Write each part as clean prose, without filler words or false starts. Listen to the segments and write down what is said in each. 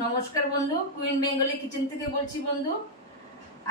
নমস্কার বন্ধু, queen Bengali kitchen থেকে বলছি বন্ধু।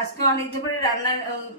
আজকে অনেকদিন পরে রান্না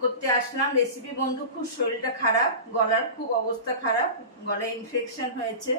করতে আসলাম রেসিপি বন্ধু। খুব শরীরটা খারাপ, গলার খুব অবস্থা খারাপ, গলায় ইনফেকশন হয়েছে,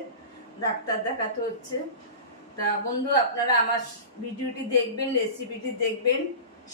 ডাক্তার দেখাতে হচ্ছে। তা বন্ধু আপনারা আমার ভিডিওটি দেখবেন, রেসিপিটি দেখবেন,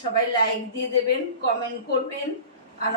সবাই লাইক দিয়ে দেবেন, কমেন্ট করবেন, আর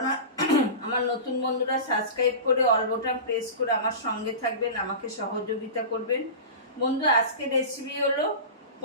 আমার নতুন বন্ধুরা সাবস্ক্রাইব করে অল বাটন প্রেস করে আমার সঙ্গে থাকবেন, আমাকে সহযোগিতা করবেন বন্ধু। আজকে রেসিপি হলো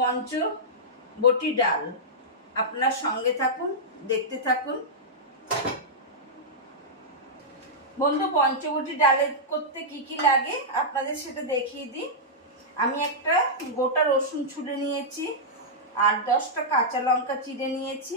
পঞ্চবটি ডাল। আপনার সঙ্গে থাকুন, দেখতে থাকুন বন্ধু। পঞ্চবটি ডালের করতে কি কি লাগে আপনাদের সেটা দেখিয়ে দিই। আমি একটা গোটা রসুন ছুলে নিয়েছি, আর 10টা কাঁচা লঙ্কা চিড়ে নিয়েছি,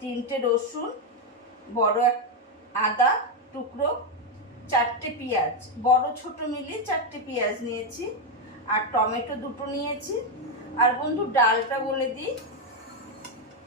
3টে রসুন, বড় আদা টুকরো, 4টে পেঁয়াজ, বড় ছোট মিলিয়ে 4টে পেঁয়াজ নিয়েছি, আর টমেটো 2টো নিয়েছি। আর বন্ধু ডালটা বলে দিই,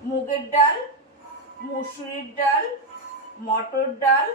মুগের ডাল, মুসুরির ডাল, মটর ডাল,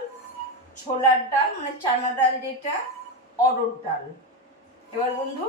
ছোলার ডাল মানে চানা ডাল যেটা, অড়হর ডাল। এবার বন্ধু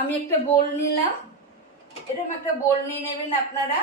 আমি একটা বোল নিলাম, এরকম একটা বোল নিয়ে নেবেন আপনারা।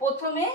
প্রথমে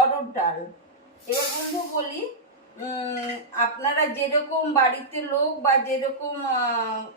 অড়হর ডাল। এবার বন্ধু বলি, আপনারা যেরকম বাড়িতে লোক বা যেরকম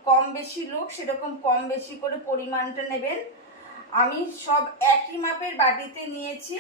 কম বেশি লোক সেরকম কম বেশি করে পরিমাণটা নেবেন। আমি সব একই মাপের বাটিতে নিয়েছি,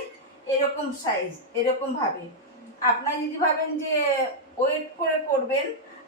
এরকম সাইজ, এরকমভাবে। আপনারা যদি ভাবেন যে ওয়েট করে করবেন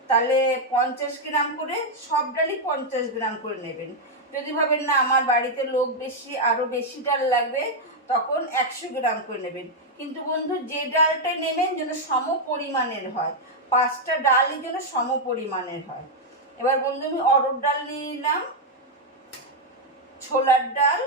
তাহলে 50 গ্রাম করে, সব ডালই 50 গ্রাম করে নেবেন। যদি ভাবেন না আমার বাড়িতে লোক বেশি, আরও বেশি ডাল লাগবে, তখন 100 গ্রাম করে নেবেন। কিন্তু বন্ধু যে ডালটা নেবেন যেন সম পরিমাণের হয়, 5টা ডালই যেন সম পরিমাণের হয়। এবার বন্ধু আমি অড়হর ডাল নিয়ে নিলাম, ছোলার ডাল,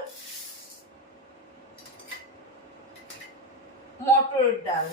মটরের ডাল।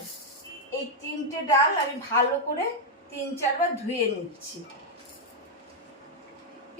এই 3টে ডাল আমি ভালো করে 3-4 বার ধুয়ে নিচ্ছি।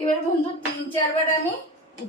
এবার বন্ধু 3-4 বার আমি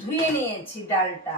ধুয়ে নিয়েছি ডালটা।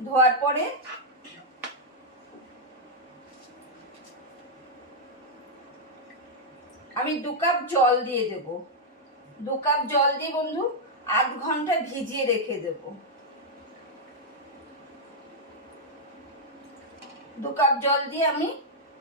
ধোয়ার পরে আমি 2 কাপ জল দিয়ে দেব। 2 কাপ জল দিয়ে বন্ধু আধ ঘন্টা ভিজিয়ে রেখে দেব। 2 কাপ জল দিয়ে আমি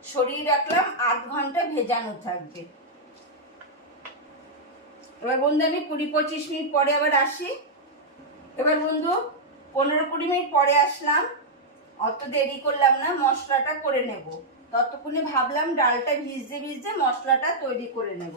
সরিয়ে রাখলাম, আধ ঘন্টা ভেজানো থাকবে। এবার বন্ধু আমি 20-25 মিনিট পরে আবার আসি। এবার বন্ধু 15-20 মিনিট পরে আসলাম, অত দেরি করলাম না, মশলাটা করে নেব। ততক্ষণে ভাবলাম ডালটা ভিজতে ভিজতে মশলাটা তৈরি করে নেব।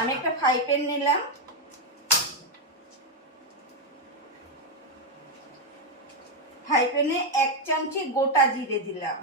আমি একটা ফ্রাই প্যান নিলাম, ফ্রাই প্যানে 1 চামচি গোটা জিরে দিলাম,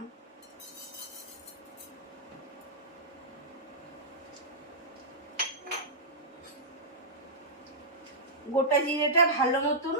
গোটা জিরেটা ভালো মতন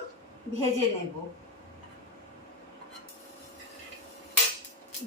ভেজে নেব।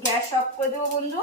গ্যাস অফ করে দেবো বন্ধু,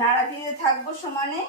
নাড়া দিতে থাকবো সমানে।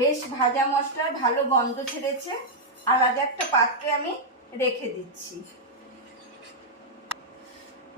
বেশ ভাজা মশলার ভালো গন্ধ ছেড়েছে, আলাদা একটা পাত্রে আমি রেখে দিচ্ছি।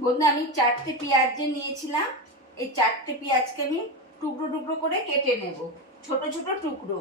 বন্ধু আমি 4টে পেঁয়াজ যে নিয়েছিলাম, এই 4টে পেঁয়াজকে আমি টুকরো টুকরো করে কেটে নেব, ছোট ছোট টুকরো।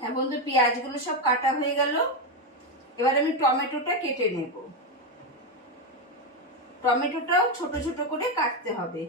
হ্যাঁ বন্ধু পেঁয়াজগুলো সব কাটা হয়ে গেল। এবার আমি টমেটোটা কেটে নেব, টমেটোটাও ছোট ছোট করে কাটতে হবে।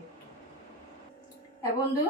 হ্যাঁ বন্ধু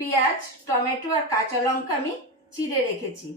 পেঁয়াজ, টমেটো আর কাঁচা লঙ্কা আমি চিড়ে রেখেছি,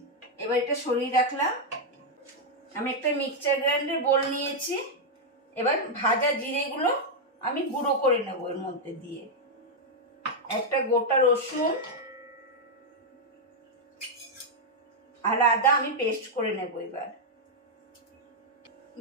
এবার এটা সরিয়ে রাখলাম। আমি একটা মিক্সচার গ্রাইন্ডার বোল নিয়েছি, এবার ভাজা জিরেগুলো আমি গুঁড়ো করে নেব এর মধ্যে দিয়ে। একটা গোটা রসুন আর আদা আমি পেস্ট করে নেব। এবার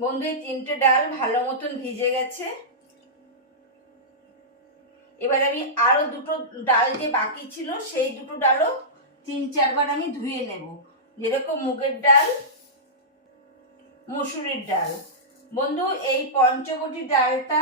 বন্ধু এই 3টে ডাল ভালো মতন ভিজে গেছে। এবার আমি আরো 2টো ডাল যে বাকি ছিল সেই 2টো ডালও 3-4 বার আমি ধুয়ে নেব, যেরকম মুগের ডাল, মুসুরির ডাল। বন্ধু এই পঞ্চবটি ডালটা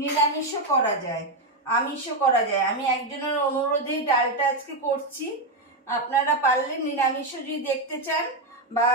নিরামিষও করা যায়, আমিষও করা যায়। আমি একজনের অনুরোধেই ডালটা আজকে করছি। আপনারা পারলে নিরামিষও যদি দেখতে চান বা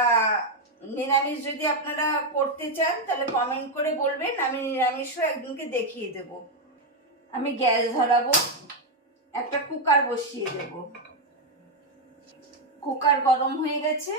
নিরামিষ যদি আপনারা করতে চান তাহলে কমেন্ট করে বলবেন, আমি নিরামিষও একদিনকে দেখিয়ে দেব। আমি গ্যাস ধরাবো, একটা কুকার বসিয়ে দেব। কুকার গরম হয়ে গেছে,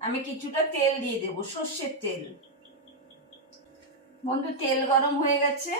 আমি কিছুটা তেল দিয়ে দেব, সর্ষের তেল। বন্ধু তেল গরম হয়ে গেছে,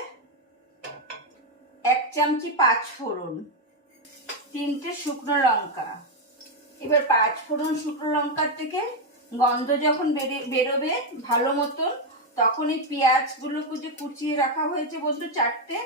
1 চামচি 5 ফোড়ন, 3টে শুকনো লঙ্কা। এবার 5 ফোড়ন শুকনো লঙ্কার থেকে গন্ধ যখন বেরোবে ভালো মতন, তখন এই পেঁয়াজগুলোকে যে কুচিয়ে রাখা হয়েছে বন্ধু 4টে,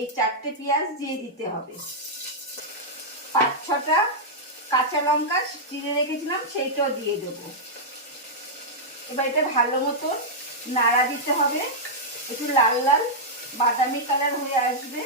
এই 4টে পেঁয়াজ দিয়ে দিতে হবে। 5-6টা কাঁচা লঙ্কা চিড়ে রেখেছিলাম, সেইটাও দিয়ে দেবো। এবার এটা ভালো মতন নাড়া দিতে হবে, একটু লাল লাল বাদামি কালার হয়ে আসবে।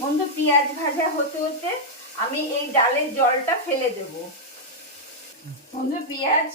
বন্ধু পেঁয়াজ ভাজা হতে হতে আমি এই ডালের জলটা ফেলে দেব। বন্ধু পেঁয়াজ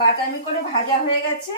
বাদামি করে ভাজা হয়ে গেছে,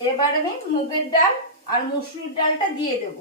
এবার আমি মুগের ডাল আর মুসুরির ডালটা দিয়ে দেব।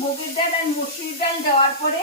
মুগের ডাল আর মুসুরির ডাল দেওয়ার পরে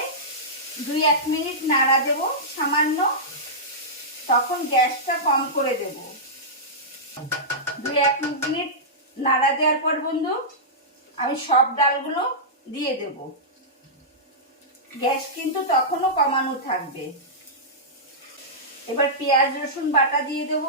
2-1 মিনিট নাড়া দেব সামান্য, তখন গ্যাসটা কম করে দেব। 2-1 মিনিট নাড়া দেওয়ার পর বন্ধু আমি সব ডালগুলো দিয়ে দেব। গ্যাস কিন্তু তখনও কমানো থাকবে। এবার পেঁয়াজ রসুন বাটা দিয়ে দেব,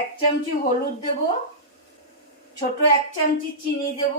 1 চামচি হলুদ দেব, ছোট 1 চামচি চিনি দেব,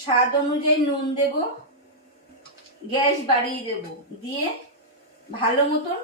স্বাদ অনুযায়ী নুন দেব, গ্যাস বাড়িয়ে দেব, দিয়ে ভালো মতন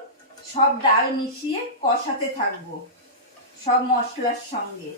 সব ডাল মিশিয়ে কষাতে থাকবো সব মশলার সঙ্গে।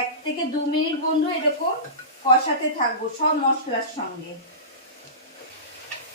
1 থেকে 2 মিনিট বন্ধু এরকম কষাতে থাকবো সব মশলার সঙ্গে।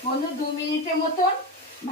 বন্ধু 2 মিনিটের মতন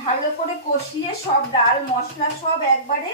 ভালো করে কষিয়ে সব ডাল মশলা সব একবারে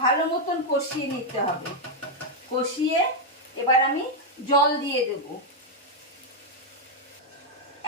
ভালো মতন কষিয়ে নিতে হবে। কষিয়ে এবার আমি জল দিয়ে দেব।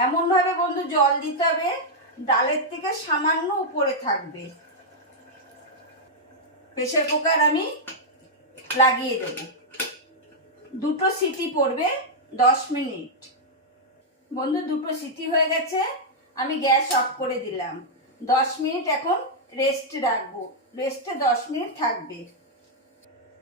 এমনভাবে বন্ধু জল দিতে হবে ডালের থেকে সামান্য উপরে থাকবে। প্রেসার কুকার আমি লাগিয়ে দেব, 2টো সিটি পড়বে 10 মিনিট। বন্ধু 2টো সিটি হয়ে গেছে, আমি গ্যাস অফ করে দিলাম। 10 মিনিট এখন রেস্টে রাখবো, রেস্টে 10 মিনিট থাকবে।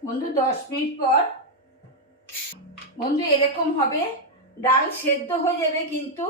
বন্ধু 10 মিনিট পর বন্ধু এরকম হবে, ডাল সেদ্ধ হয়ে যাবে কিন্তু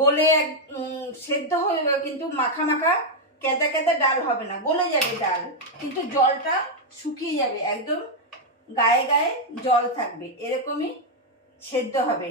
গলে সেদ্ধ হয়ে যাবে, কিন্তু মাখা মাখা কেদা কেদা ডাল হবে না, গলে যাবে ডাল, কিন্তু জলটা শুকিয়ে যাবে, একদম গায়ে গায়ে জল থাকবে, এরকমই সেদ্ধ হবে।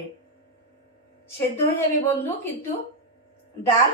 সেদ্ধ হয়ে যাবে বন্ধু, কিন্তু ডাল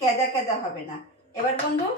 কেদা কেদা হবে না। এবার বন্ধু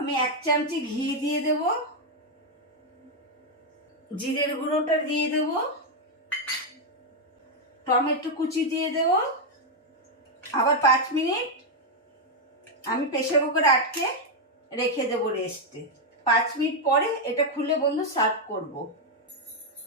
আমি 1 চামচি ঘি দিয়ে দেব, জিরের গুঁড়োটা দিয়ে দেব, টমেটো কুচি দিয়ে দেব। আবার 5 মিনিট আমি প্রেসার কুকারে আটকে রেখে দেবো রেস্টে। 5 মিনিট পরে এটা খুলে বন্ধু সার্ভ করব।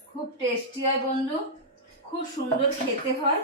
খুব টেস্টি হয় বন্ধু, খুব সুন্দর খেতে হয়,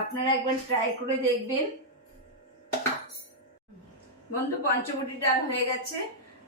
আপনারা একবার ট্রাই করে দেখবেন। বন্ধু পঞ্চবটি ডাল হয়ে গেছে,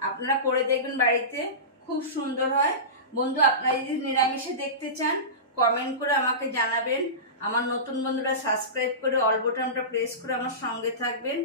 আপনারা করে দেখবেন বাড়িতে, খুব সুন্দর হয়। বন্ধু আপনারা যদি নিরামিষে দেখতে চান কমেন্ট করে আমাকে জানাবেন। আমার নতুন বন্ধুরা সাবস্ক্রাইব করে অল বাটনটা প্রেস করে আমার সঙ্গে থাকবেন।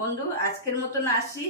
বন্ধু আজকের মতন আসি,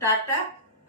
টাটা।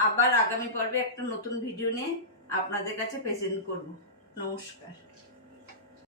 আবার আগামী পর্বে একটা নতুন ভিডিও নিয়ে আপনাদের কাছে প্রেজেন্ট করব। নমস্কার।